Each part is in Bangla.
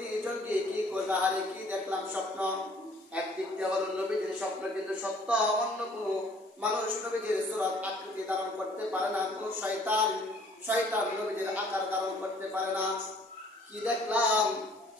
নুরুদ্দি জঙ্গি কি করলো, আরে কি দেখলাম স্বপ্ন। একদিক দিয়ে হলো নবীজির স্বপ্ন কিন্তু সত্য, অন্য কোনো মানুষ নবীজির সূরত আকৃতি ধারণ করতে পারে না, কোনো শয়তান নবীজির আকার ধারণ করতে পারে না। কি দেখলাম,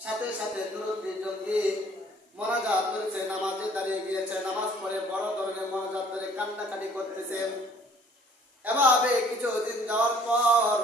সাথে সাথে নুরুদ্দি জঙ্গি মোনাজাত করেছে, নামাজে দাঁড়িয়ে গিয়েছে, নামাজ পড়ে বড় ধরনের মোনাজাত করে কান্নাকাটি করতেছেন। এভাবে কিছুদিন যাওয়ার পর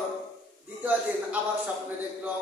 দ্বিতীয় দিন আবার স্বপ্নে দেখলো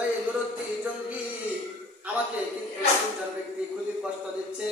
ওই নুরুদ্দি জঙ্গি আমাকে কিন্তু তিনজন ব্যক্তি খুবই কষ্ট দিচ্ছে,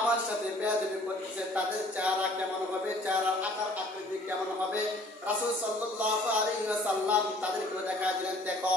আমার সাথে বেয়াদবি করতেছে। তাদের চেহারা কেমন হবে, চেহারার আকার আকৃতি কেমন হবে, রাসূল সাল্লাল্লাহু আলাইহি ওয়াসাল্লাম তাদেরকেও দেখা দিলেন, দেখো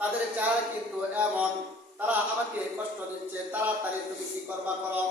তাদের চেহারা কিন্তু এমন, তারা আমাকে কষ্ট দিচ্ছে, তাড়াতাড়ি তুমি কি করবা করো।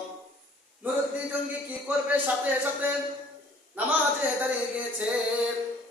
নুরুদ্দি জঙ্গি কি করবে, সাথে সাথে নামাজে দাঁড়িয়ে গিয়েছে,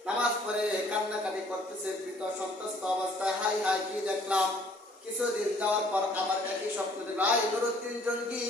নামাজ পড়ে কান্নাকাটি করতেছে, ভীত সন্ত্রস্ত অবস্থায়। হাই হাই কি দেখলাম। কিছুদিন যাওয়ার পর আবার একই স্বপ্ন দেখলো, আই নুরুদ্দিন জঙ্গি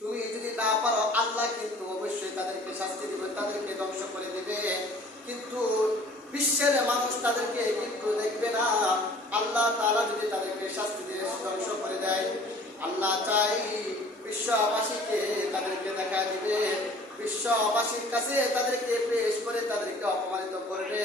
তুমি যদি না পারো আল্লাহ কিন্তু অবশ্যই তাদেরকে শাস্তি দিবে, তাদেরকে ধ্বংস করে দেবে, কিন্তু বিশ্বের মানুষ তাদেরকে কিন্তু দেখবে না। আল্লাহ তাআলা যদি তাদেরকে শাস্তি দিয়ে ধ্বংস করে দেয়, আল্লাহ চাই বিশ্ববাসীকে তাদেরকে দেখা দিবে, বিশ্ববাসীর কাছে তাদেরকে পেশ করে তাদেরকে অপমানিত করবে।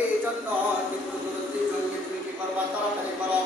এই জন্য কিন্তু নুরুদ্দি জঙ্গি তুমি কি করবা, তাড়াতাড়ি করো।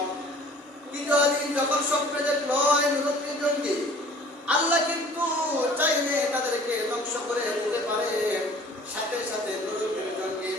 তৃতীয় দিন যখন স্বপ্নে দেখলো নুরুদ্দি জঙ্গি, আল্লাহ কিন্তু চাইলে তাদেরকে ধ্বংস করে দিতে পারে। সাথে সাথে নুরুদ্দি জঙ্গি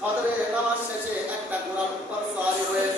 ফজরের নামাজ শেষে একটা ঘোড়ার উপর সওয়ারি হয়ে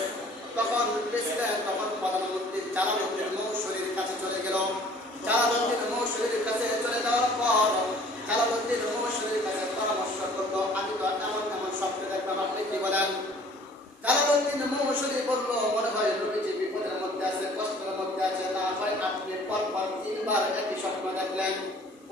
তখন প্রেসিডেন্ট, তখন প্রধানমন্ত্রী জালালউদ্দিন মৌসুরীর কাছে চলে গেল। জালালউদ্দিন মৌসুরীর কাছে চলে যাওয়ার পর জালালউদ্দিন মৌসুরীর কাছে পরামর্শ করলো, আমি তো এমন এমন স্বপ্ন দেখলাম, আপনি কি বলেন। জালালউদ্দিন মৌসুরী বলল, মনে হয় নবীজি বিপদের মধ্যে আছে, কষ্টের মধ্যে আছে, না হয় আপনি পরপর তিনবার একই স্বপ্ন দেখলেন,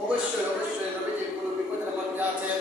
অবশ্যই অবশ্যই নবীজি কোনো বিপদের মধ্যে আছেন।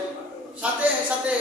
সাথে সাথে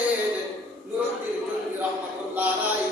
নুরুদ্দিন জঙ্গি রাহমাতুল্লাহ আলাইহি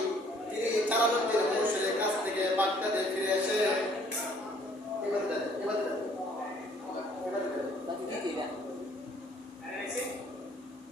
তিনি জালালউদ্দিন মৌসুরীর কাছ থেকে বাগদাদে ফিরে এসে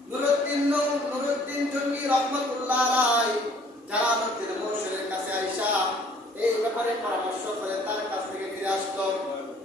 নুরুদ্দিন জঙ্গি রাহমাতুল্লাহ আলাইহি জালালউদ্দিন মৌসুরীর কাছে আইসা এই ব্যাপারে পরামর্শ করে তার কাছ থেকে ফিরে আসলো।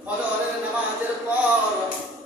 ফজরের নামাজের পর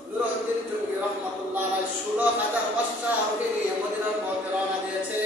নুরুদ্দিন জঙ্গি রাহমাতুল্লাহ আলাইহি 16,000 বর্ষা নিয়ে মদিনার পথে রওনা দিয়েছে।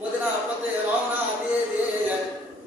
মদিনার পথে রওনা দিয়ে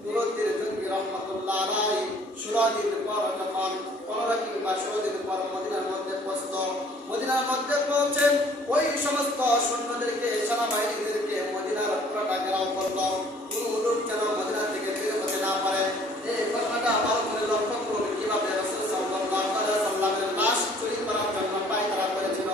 নুরুদ্দিন জঙ্গি রাহমাতুল্লাহ আলাইহি 16 দিন পর যখন 15 কিংবা 16 দিন পর মদিনার মধ্যে পৌঁছলো, মদিনার মধ্যে পৌঁছে ওই সমস্ত সৈন্যদেরকে, সেনাবাহিনীদেরকে মদিনার পুরোটা ঘেরাও করলো, কোনো লোক যেন মদিনা থেকে বের হতে না পারে। এই ঘটনাটা ভালো করে লক্ষ্য করুন, কিভাবে রাসূল সাল্লাল্লাহু আলাইহি ওয়াসাল্লামের লাশ চুরি করার জন্য পায়তারা করেছিল।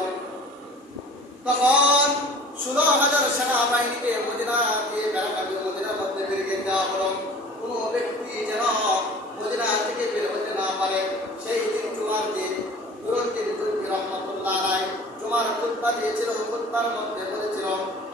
তখন 16,000 সেনাবাহিনীকে মদিনা দিয়ে বেড়াকাবে মদিনার মধ্যে বেরিয়ে দেওয়া হলো, কোনো ব্যক্তি যেন মদিনা থেকে বের হতে না পারে। সেই দিন জুমার দিন নুরুদ্দিন জঙ্গি রাহমাতুল্লাহ আলাইহি জুমার খুতবা দিয়েছিল, খুতবার মধ্যে বলেছিল,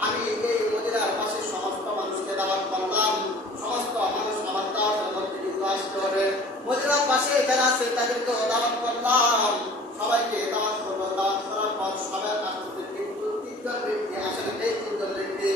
আমি এই মদিনার পাশে সমস্ত মানুষকে দাওয়াত করলাম, সমস্ত মানুষ আমার দাওয়াতের মধ্যে কিন্তু আসতে হবে। মদিনার পাশে যারা আছে তাদেরকে দাওয়াত করলাম, সবাইকে দাওয়াত করবো। দাওয়াত করার পর সবাই আসতে, কিন্তু তিনজন ব্যক্তি আসলে এই তিনজন ব্যক্তি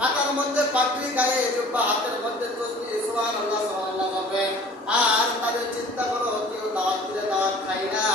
মাথার মধ্যে পাগড়ি, গায়ে জুব্বা, হাতের মধ্যে তসবিহ, সুবহানাল্লাহ সুবহানাল্লাহ হবে। আর তাদের চিন্তা করো, কেউ দাওয়াত দিলে দাওয়াত খায় না,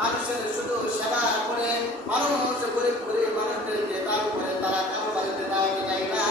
মানুষের শুধু সেবা করে, মানুষ গরিব গরিব মানুষদেরকে দান করে, তারা কারো বাড়িতে দাওয়াতে যায় না,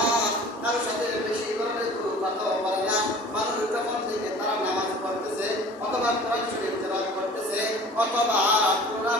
কারোর সাথে বেশি করে কথাও বলে না। মানুষ যখন থেকে তারা নামাজ পড়তেছে অথবা কোরআন শরীফ তেলাওয়াত করতেছে অথবা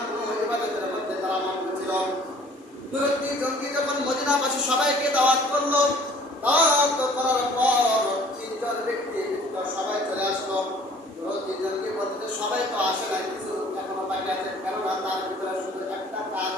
কোনো ইবাদতের মধ্যে তারা মগ্ন ছিল। নুরুদ্দিন জঙ্গি যখন মদিনাবাসী সবাইকে দাওয়াত করলো, দাওয়াত করার পর তিনজন ব্যক্তি সবাই চলে আসলো। নুরুদ্দিন জঙ্গি বলতে সবাই তো আসে না, কিছু এখনো বাকি আছে, কেননা তার ভিতরে শুধু একটা কাজ,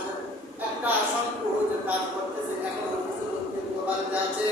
একটা সংকোচ কাজ করতেছে, এখনো কিছু কিন্তু বাকি আছে,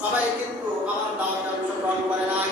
সবাই কিন্তু আমার দাওয়াতে অংশগ্রহণ করে নাই।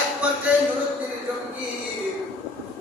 এক পর্যায়ে নুরুদ্দিন জঙ্গি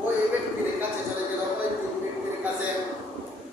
ওই ব্যক্তির কাছে চলে গেল, ওই তিন ব্যক্তির কাছে,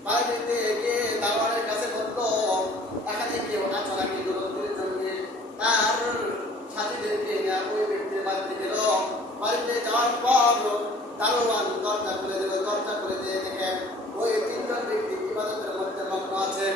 বাড়িতে গিয়ে দারোয়ানের কাছে বললো, এখানে কেউ আছো নাকি। নুরুদ্দিন জঙ্গি তার সাথীদেরকে নিয়ে ওই ব্যক্তির বাড়িতে গেল। বাড়িতে যাওয়ার পর দারোয়ান দরজা খুলে দিল, দরজা খুলে দিয়ে দেখে ওই তিনজন ব্যক্তি ইবাদতের মধ্যে মগ্ন আছে,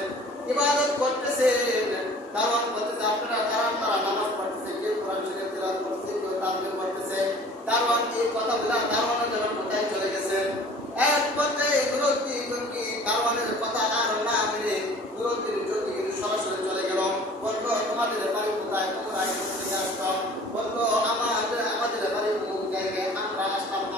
ইবাদত করতেছে। দারোয়ান বলতেছে, আপনারা তারা নামাজ পড়তেছে, কেউ কোরআন শরীফ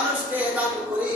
মানুষকে দান করি।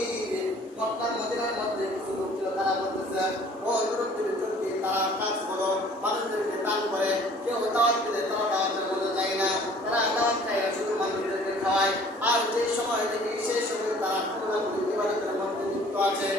মক্কার মদিনার মধ্যে কিছু লোক ছিল, তারা বলতেছে ও যুবকদের জন্য তারা কাজ করো, মানুষদেরকে দান করে, কেউ দাওয়াত দিলে তারা দাওয়াতের মধ্যে যায় না, তারা দাওয়াত খায় না, শুধু মানুষদেরকে খাওয়ায়। আর যে সময় দেখি সেই সময় তারা কোনো না কোনো ইবাদতের মধ্যে যুক্ত আছে।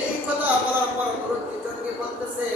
এই কথা বলার পর মুরব্বী জনকে বলতেছে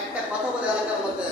একটা কথা বলে এলাকার মধ্যে,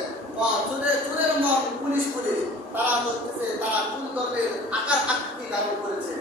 চোরের মন পুলিশ পুলিশ, তারা বলতেছে তারা কোন ধরনের আকার আকৃতি ধারণ করেছে।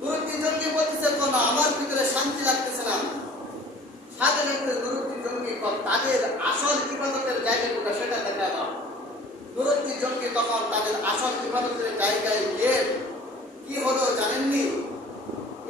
মুরব্বী জনকে বলতেছে না, আমার ভিতরে শান্তি লাগতেছে না। সাথে সাথে মুরব্বী জনকে তাদের আসল ইবাদতের জায়গা কোনটা সেটা দেখা দাও। মুরব্বী জনকে তখন তাদের আসল ইবাদতের জায়গায় গিয়ে কি হলো জানেননি?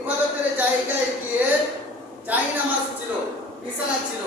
ইবাদতের জায়গায় গিয়ে জাই নামাজ ছিল, বিছানা ছিল,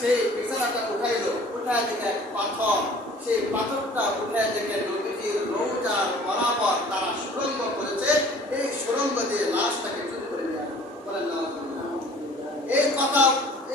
সেই বিছানাটা উঠাইলো, উঠায় দেখে এক পাথর, সেই পাথরটা উঠায় দেখে নবীজির রওজার বরাবর তারা সুড়ঙ্গ করেছে, এই সুড়ঙ্গ দিয়ে লাশটাকে চুরি করে নিয়ে আসে। বলেন না এই কথা,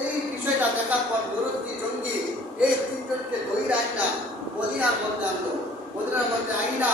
এই বিষয়টা দেখার পর মুরব্বী জঙ্গি এই তিনজনকে ধৈর্য আইনা মদিনার মধ্যে আনলো। মদিনার মধ্যে আইনা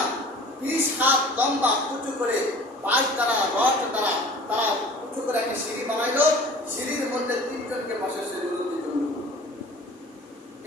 20 হাত লম্বা উঁচু করে বাঁশ দ্বারা রড দ্বারা তারা উঁচু করে একটা সিঁড়ি বানাইলো। সিঁড়ির মধ্যে তিনজনকে বসাছে মুরব্বী জঙ্গি।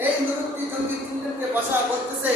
এই মুরব্বী জঙ্গি তিনজনকে বসা বলতেছে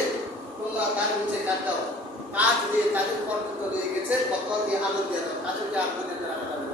তোমরা তার নিচে কাট দাও, কাঠ দিয়ে তাদের পর্যন্ত নিয়ে গেছে, বোতল দিয়ে আলো দিয়ে দাও, তাদেরকে আগুন দিয়ে রাখা যাবে।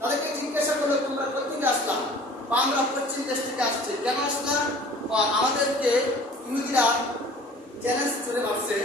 তাদেরকে জিজ্ঞাসা করলো তোমরা কোথেকে আসলাম? বা আমরা পশ্চিম দেশ থেকে আসছি। কেন আসলাম? আমাদেরকে ইহুদিরা চ্যালেঞ্জ করে মারছে,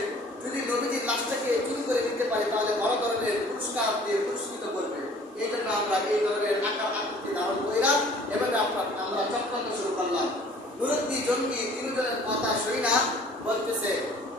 যদি নবীজির লাশটাকে চুরি করে নিতে পারি তাহলে বড় ধরনের পুরস্কার দিয়ে পুরস্কৃত করবে। এই জন্য আমরা এই ধরনের আকার আকৃতি ধারণ করিলাম এবং আমরা চক্রান্ত শুরু করলাম। মুরব্বী জঙ্গি তিনজনের কথা শুই না বলতেছে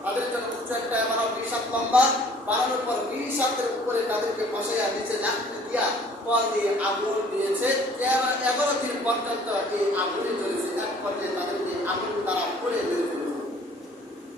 তাদের জন্য উচ্চ একটা বানাও 20 হাত লম্বা, বানানোর পর 20 হাতের উপরে তাদেরকে বসাইয়া নিচে লাকড়ি দিয়া কল দিয়ে আগুন দিয়েছে। 11 দিন পর্যন্ত এই আগুনে জ্বলেছে। এক পর্যায়ে তাদেরকে আগুন দ্বারা পুড়ে মেরে ফেলেছে।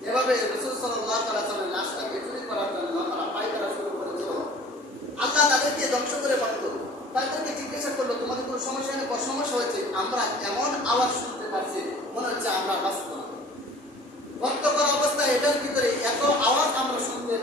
এভাবে রাসূল সাল্লাল্লাহু আলাইহি ওয়াসাল্লামের লাশটাকে চুরি করার জন্য তারা পায়তারা শুরু করেছিল। আল্লাহ তাদেরকে ধ্বংস করে পারত। তাদেরকে জিজ্ঞাসা করলো তোমাদের কোনো সমস্যা নেই? সমস্যা হয়েছে, আমরা এমন আওয়াজ শুনতে পাচ্ছি মনে হচ্ছে আমরা বাঁচব না। ভক্ত করা অবস্থায় এটার ভিতরে এত আওয়াজ আমরা শুনতে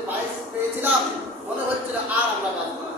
পেয়েছিলাম মনে হচ্ছিল আর আমরা বাঁচব না।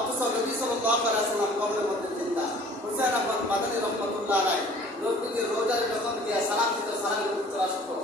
অথচ নবী সাল্লাল্লাহু আলাইহি ওয়াসাল্লাম কবরের মধ্যে জিন্দা। হুসাইন আহমদ মাদানী রাহমাতুল্লাহ আলাইহি নবীজির রওজায় যখন গিয়ে সালাম দিত, সালামের উত্তর আসতো।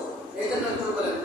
এই জন্য একটু বলেন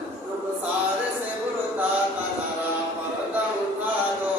সারে সে বুরতা কাজারা পর্দা উঠা দো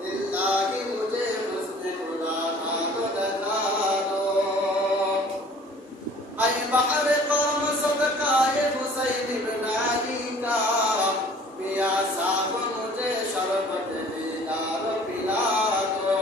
লিল্লাহি মুঝে মুসনে খুদা তো দেখা দো আই বাহরে কওম সদকায়ে হুসাইন ইবনে আলী কা পিয়া সাব মুঝে শরবত দিদার পিলা দো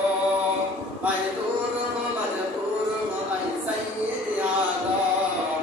আই দূর হো মজবুর হো আই সৈয়দ আলম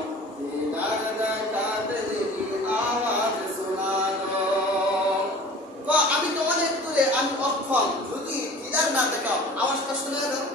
দিদার দেখাতে কি আওয়াজ শোনা দো। আমি তো অনেক দূরে, আমি অক্ষম, যদি দিদার না দেখাও আওয়াজটা শুনে দাও।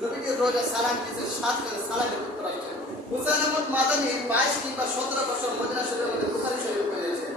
নবীজির রোজা সালাম দিতে সাথে সালামের উত্তর আসছে। হুসাইন আহমদ মাদানী 22 কিংবা 17 বছর মদিনা শরীফের মধ্যে বুখারী শরীফ পড়েছে।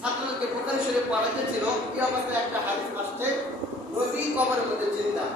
ছাত্রকে বুখারী শরীফ পড়াতে ছিল, এই অবস্থায় একটা হাদিস আসছে নবী কবরের মধ্যে জিন্দা।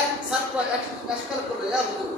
এক ছাত্র এসকার করলো, ইয়া হুজুর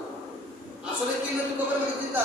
আসলে কি নবী কবরের মধ্যে জিন্দা?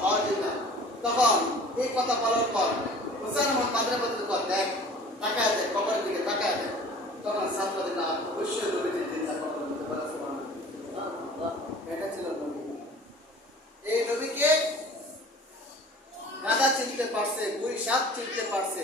হ্যাঁ জিন্দা। তখন এই কথা বলার পর হুসাইন আহমদ মাদানী বলতে দেখ, তাকায় দেখ, কবরের দিকে তাকায় দেখ। তখন ছাত্রদের অবশ্যই নবীজির জিন্দা কবরের মধ্যে বলা সুবহানাল্লাহ। এটা ছিল নবী। এই নবীকে গাদা চিনতে পারছে, 2 সাপ চিনতে পারছে,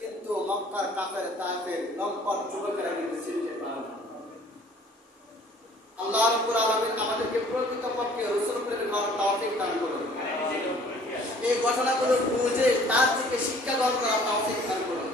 কিন্তু মক্কার কাফের তায়েফের লম্পট যুবকেরা কিন্তু চিনতে পারে না। আল্লাহ রাব্বুল আলামিন আমাদেরকে প্রকৃতপক্ষে রাসূল প্রেমে হওয়ার তৌফিক দান করুন। এই ঘটনাগুলো বুঝে তার থেকে শিক্ষা গ্রহণ করার তৌফিক দান করুন।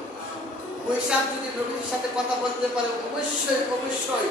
2 সাপ যদি নবীর সাথে কথা বলতে পারে অবশ্যই অবশ্যই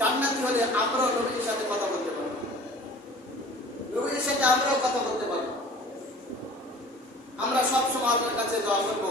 জান্নাতি হলে আমরাও নবীর সাথে কথা বলতে পারব। নবীর সাথে আমরাও কথা বলতে পারব। আমরা সব সময় আল্লাহর কাছে দোয়া করব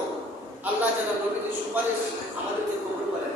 আল্লাহ যেন নবীর সুপারিশ আমাদেরকে কবুল করেন।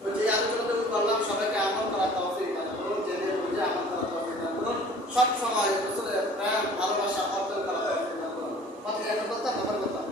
তো যে আলোচনাটা করলাম সবাইকে আমল করার তৌফিক দান করুন, জেনে বুঝে আমল করার তৌফিক দান করুন, সব সময় রাসূলের প্রেম ভালোবাসা অর্জন করার তৌফিক দান করুন। কথা এটা বলতাম আমার কথা।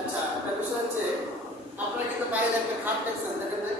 আচ্ছা, একটা বিষয় হচ্ছে আপনারা কিন্তু বাইরে একটা খাট দেখছেন, দেখেন নাই?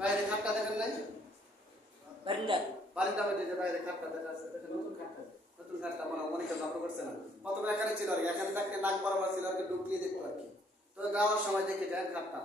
বাইরে খাটটা দেখেন নাই? বারিন্দা মধ্যে যে বাইরে খাটটা দেখা আছে, দেখেন নতুন খাটটা। নতুন খাটটা মনে অনেকে লক্ষ্য করছে না, প্রথমে এখানে ছিল আর কি, এখানে থাকে নাক বরাবর ছিল আর কি, ঢুকিয়ে দেখতো আর কি। তো যাওয়ার সময় দেখে যায় খাটটা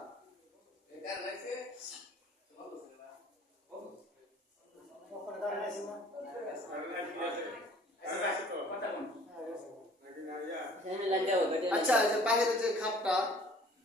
আচ্ছা, এই যে বাইরের যে খাটটা,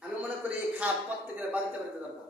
আমি মনে করি এই খাট প্রত্যেকের বাড়িতে বাড়িতে দরকার।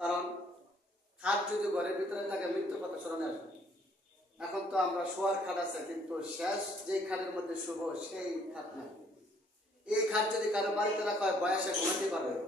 কারণ খাট যদি ঘরের ভিতরে থাকে মৃত্যুর কথা স্মরণে আসবে। এখন তো আমরা শোয়ার খাট আছে, কিন্তু শেষ যে খাটের মধ্যে শুভ সেই খাট নাই। এই খাট যদি কারো বাড়িতে রাখা হয় বয়সে ঘুমাতে পারবে না।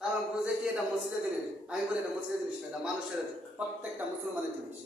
কারণ বুঝে কি এটা মসজিদের জিনিস, আমি বলি এটা মসজিদের জিনিস না, এটা মানুষের প্রত্যেকটা মুসলমানের জিনিস।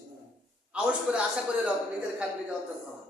আউশ করে আশা করে নিজের খাট নিজে অর্জন করা,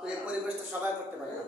তো এই পরিবেশটা সবাই করতে পারে না।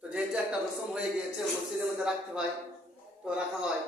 তো যেহেতু একটা রসম হয়ে গিয়েছে মসজিদের মধ্যে রাখতে হয়, তো রাখা হয়।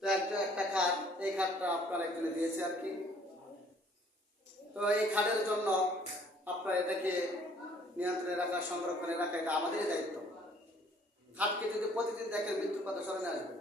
তো একটা খাট, এই খাটটা আপনার একজনে দিয়েছে আর কি। তো এই খাটের জন্য আপনার এটাকে নিয়ন্ত্রণে রাখা, সংরক্ষণে রাখা, এটা আমাদেরই দায়িত্ব। খাটকে যদি প্রতিদিন দেখেন মৃত্যুর কথা স্মরণে আসবে।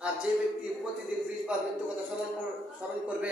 আর যে ব্যক্তি প্রতিদিন 20 বার মৃত্যুর কথা স্মরণ করবে,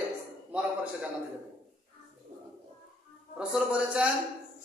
মরার পরে সে জান্নাতে যাবে। রাসূল বলেছেন,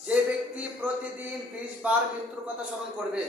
যে ব্যক্তি প্রতিদিন 20 বার মৃত্যুর কথা স্মরণ করবে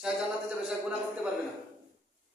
সে জান্নাতে যাবে, সে গুনাহ করতে পারবে না,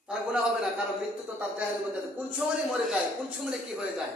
তার গুনাহ হবে না। কারণ মৃত্যু তো তার দেহের মধ্যে কোন সময় মরে যায়, কোন সময় কি হয়ে যায়।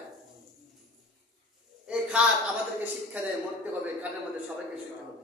এই খাট আমাদেরকে শিক্ষা দেয় মরতে হবে, খাটের মধ্যে সবাইকে শুতে হবে।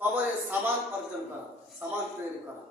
কবরে সামান অর্জন করা, সামান তৈরি করা।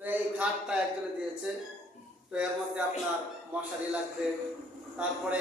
তো এই খাটটা একজনে দিয়েছে। তো এর মধ্যে আপনার মশারি লাগবে, তারপরে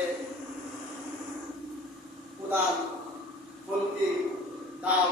কোদাল, বলকি, দাও,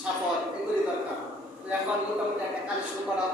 সাপর, এগুলি দরকার। তো এখন মোটামুটি একটা কালেকশন করা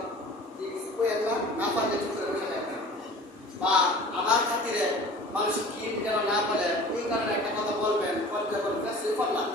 না পারলে চুপ করে বসে থাকবে, বা আমার খাতিরে মানুষ কি যেন না বলে এই কারণে একটা কথা বলবেন, করলাম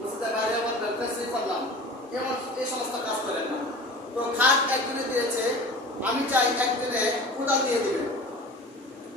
বুঝতে বাইরে বলবেন করলাম, এমন এই সমস্ত কাজ করেন না। তো খাট একজনে দিয়েছে, আমি চাই একজনে কোদাল দিয়ে দিবেন,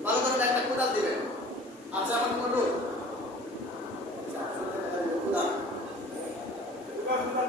ভালো ধরনের একটা কোদাল দিবেন। আচ্ছা আমার বলুন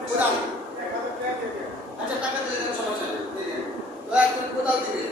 কোদাল, আচ্ছা টাকা দিলে সমস্যা নেই, তো একজন কোদাল দিবে।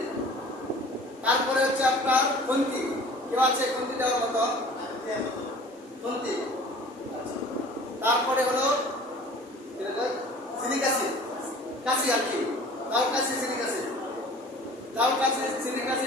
তারপরে হচ্ছে আপনার খুন্তি, কেউ আছে খুন্তি দেওয়ার মতো খুন্তি। তারপরে হলো সিলিকাসি, কাশি আর কি, তাও কাশি সিলিকাসি, তাও কাশি সিলিকাসি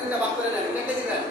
দুইটা ভাগ করে নেন, রেখে দিবেন।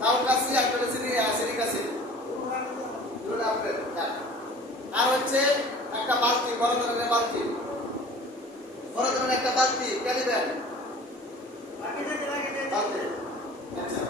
তাও কাশি আর সিলিকাসি, আর হচ্ছে একটা বালতি, বড় ধরনের বালতি, বড় ধরনের একটা বালতি কে দিবেন? আচ্ছা,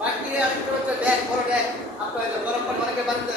বাকি আরেকটা হচ্ছে ব্যাগ, বড় ব্যাগ। আপনার গরম পানি অনেকের বাড়িতে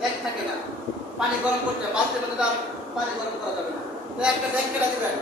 ব্যাগ থাকে না, পানি গরম করতে বালতির মধ্যে তার পানি গরম করা যাবে না, তো একটা ব্যাগ কেটে দিবেন।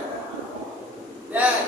ব্যাগ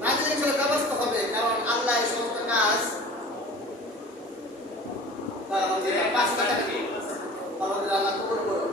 না দিলে সেটা ব্যবস্থা হবে, কারণ আল্লাহ এই সমস্ত কাজ আমাদের আল্লাহ কবুল করুন।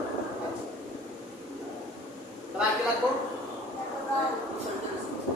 কি লাগবো?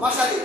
মশারি,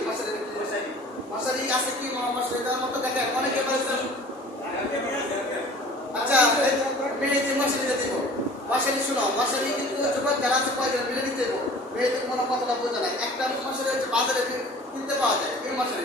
মশারি আছে কি? মশারি দেওয়ার মতো দেখেন অনেকে বলছেন। আচ্ছা মেয়েদের মশারিটা দিব, মশারি শুনো, মশারি কিন্তু যুবক যারা আছে কয়জন মিলে দিতে দেবো, মেয়েদের কোনো কথাটা বোঝা নাই। একটা মশারি হচ্ছে বাজারে কিনতে পাওয়া যায়, এই মশারি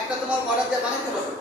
একটা তোমার অর্ডার দিয়ে বানাইতে হবে,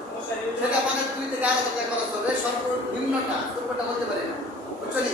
সেটা বানাতে 2 থেকে 8,000 টাকা খরচ হবে, সর্বনিম্নটা দুপুরটা বলতে পারি না, বুঝলি?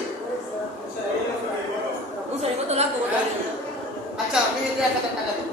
আচ্ছা মেয়েদের 1,000 টাকা দিব,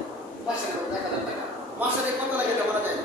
মশারি 1,000 টাকা, মশারি কত লাগে এটা বলা যায়?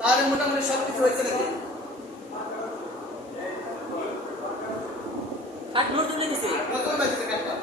তাহলে মোটামুটি সবকিছু হয়েছে নাকি? নতুন বাজেছে কাঠটা।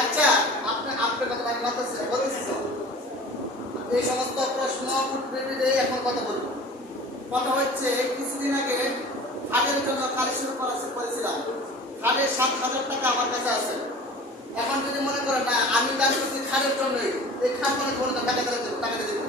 আচ্ছা আপনার কথা আমি বলতেছি, এই সমস্ত প্রশ্ন উঠবে এখন কথা বলবো। কথা হচ্ছে কিছুদিন আগে খাদের জন্য কাজ শুরু করেছিলাম, খাদের 7,000 টাকা আমার কাছে আছে। এখন যদি মনে করেন না আমি কাজ করছি খাদের জন্যই, এই খাদ মনে করেন টাকা দিয়ে দেবো।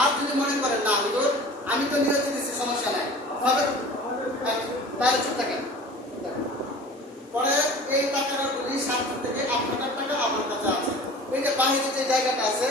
আর যদি মনে করেন না হুজুর আমি তো নিয়োজিত দিচ্ছি, সমস্যা নাই, তাহলে চুপ থাকেন। পরে এই টাকাগুলি 7 থেকে 8,000 টাকা আমার কাছে আছে। এই যে বাহিরে যে জায়গাটা আছে,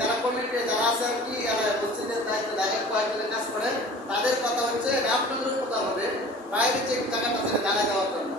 যারা কমিটি যারা আছে আর কি মসজিদের দায়িত্ব যারা কয়েকজনের কাজ করে, তাদের কথা হচ্ছে আপনাদের উপকার হবে, বাইরে যে টাকাটা আছে জানা দেওয়ার জন্য।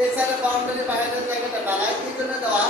এই সাইডে বাউন্ডারি বাইরের জায়গাটা ঢালাই এই জন্য দেওয়া।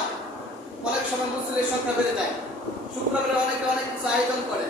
অনেক সময় মসজিদের সংখ্যা বেড়ে যায়, শুক্রবারে অনেকে অনেক কিছু আয়োজন করে।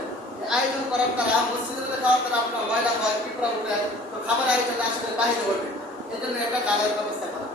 আয়োজন করার দ্বারা মসজিদে খাওয়ার দ্বারা আপনার ময়লা হয়, পিঁপড়া উঠে, তো খাবার আয়োজন আসলে বাইরে ওঠে, এই জন্য একটা ঢালাইয়ের ব্যবস্থা করা।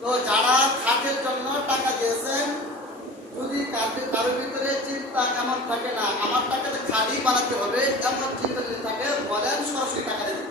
তো যারা খাটের জন্য টাকা দিয়েছেন, যদি কারোর ভিতরে চিন্তা এমন থাকে না আমার টাকাতে খালি বানাতে হবে, এমন চিন্তা যদি থাকে বলেন সরাসরি টাকা দেবেন।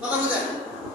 কথা বুঝেন?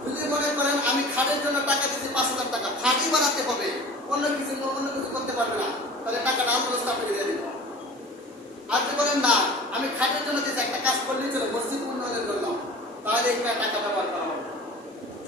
যদি মনে করেন আমি খাটের জন্য টাকা দিচ্ছি 5,000 টাকা, খালি বানাতে হবে, অন্য কিছু করতে পারবে না, তাহলে টাকাটা আন্দোলন আপনাকে দিয়ে দেবেন। আর যদি বলেন না আমি খাটের জন্য দিচ্ছি, একটা কাজ করলেই চলো মসজিদ উন্নয়নের জন্য, তাহলে এই টাকা ব্যবহার করা হবে।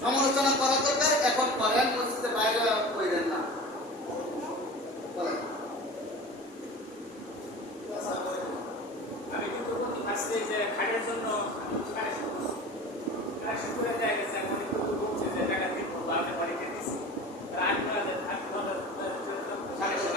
সমালোচনা করা দরকার, এখন করেন, মসজিদের বাইরে করেন না। আমি কিন্তু আজকে যে খাটের জন্য কালেকশন করে দেয়া গেছে, এখন একটু বলছে যে টাকা দিব আমি বাড়িতে দিচ্ছি, কালেকশন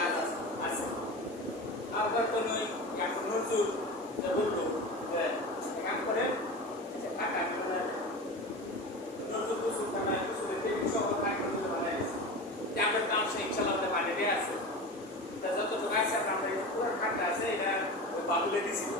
আছে। আবার কোনো এখন নজরুল বললো কাম করে টাকা নজরুল প্রচুর টাকা কিছু সব আমরা কাম সে ইনশাল্লাহ বানিয়ে দেওয়া আছে। যতটুকু আছে আমরা পুরো খাটটা আছে, এটা বাবুলে দিছিল,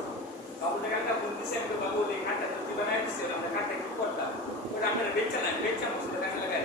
বাবুলে একটা ফোন দিছে, আমি তো বাবু এই খাটটা যদি বানাই দিচ্ছে আমরা খাটটা কি করতাম, ওটা আপনারা বেচা না বেচা মসজিদে টাকা লাগাই,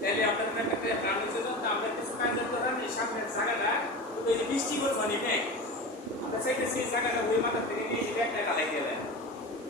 তাহলে আপনাদের একটা প্ল্যান হচ্ছে তো আমরা কিছু কাজের দরকার নেই। সামনের জায়গাটা ওই যে বৃষ্টি করবো নি নেই, আমরা চাইতেছি এই জায়গাটা ওই মাথা থেকে নিয়ে যে একটা ঢালাই দিয়ে দেয়,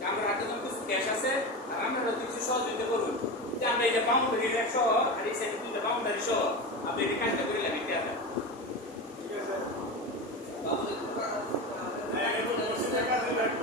আমরা হাতে যখন কিছু ক্যাশ আছে আর আমরা কিছু সহযোগিতা করুন যে আমরা এই যে বাউন্ডারি সহ আর এই সাইডে দুইটা বাউন্ডারি সহ আপনি এই কাজটা করে লাগেন ঠিক আছে।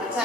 আচ্ছা,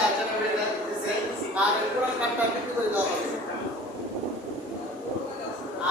আর পুরান কার্ডটা বিক্রি করে দেওয়া হবে।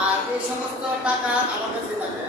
আর এই সমস্ত টাকা আমার কাছে থাকে,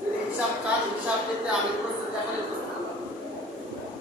যদি হিসাব দিতে আমি প্রস্তুত,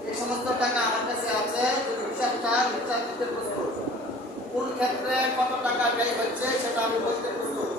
এই সমস্ত টাকা আমার কাছে আছে, যদি হিসাব দিতে প্রস্তুত, কোন ক্ষেত্রে কত টাকা ব্যয় হচ্ছে সেটা আমি বলতে প্রস্তুত।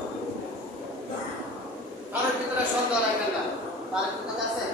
কারোর ভিতরে সন্দেহ রাখবেন না। তার ভিতরে আছে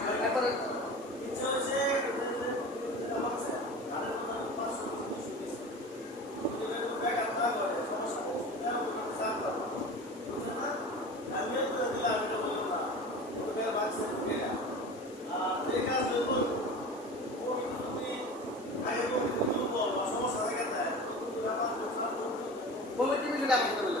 কমিটি বিষয়টা আমাকে বললেন,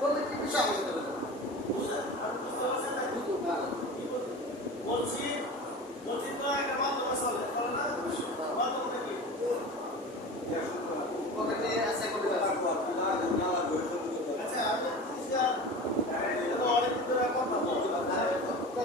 কমিটি বিষয় আমাকে বললেন কমিটি আছে,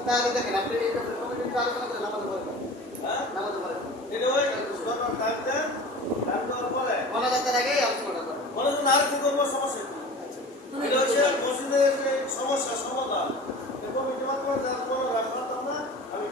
তাহলে দেখেন আপনি এই কমিটি আলোচনা করেন, আমাদের বলেন আমাদের বলেন মনে যাত্রার আগেই আলোচনা করেন। সমস্যা সমাধান কমিটি মাধ্যমে রাখতাম না আমি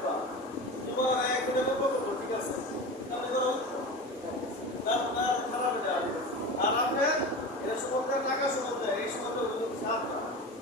ঠিক আছে খারাপ আর আপনি এটা সমস্ত টাকা সম্বন্ধে এই সমস্ত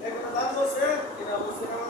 একটা দাম বলছে এটা বলছে টাকা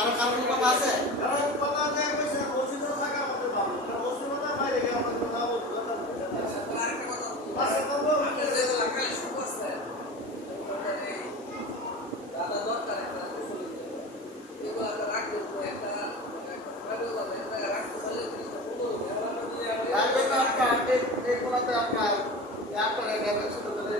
আরো কারণ কথা আছে, কারণ কথা মসজিদে থাকা আমাদের দাম মসজিদে বাইরে গিয়ে আমাদের কথা বলতে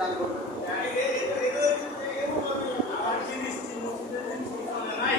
দান করবেন। আমার জিনিস নাই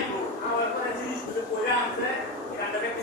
আমার পরে জিনিসগুলো পড়ে আনছে এটা ব্যক্তি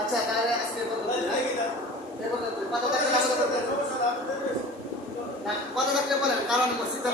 আচ্ছা তাহলে আজকে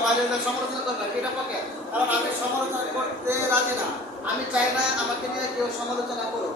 বাইরে সমালোচনা করবে এটা পক্ষে, কারণ আমি সমালোচনা করতে রাজি না। আমি চাই না আমাকে নিয়ে কেউ সমালোচনা করুক।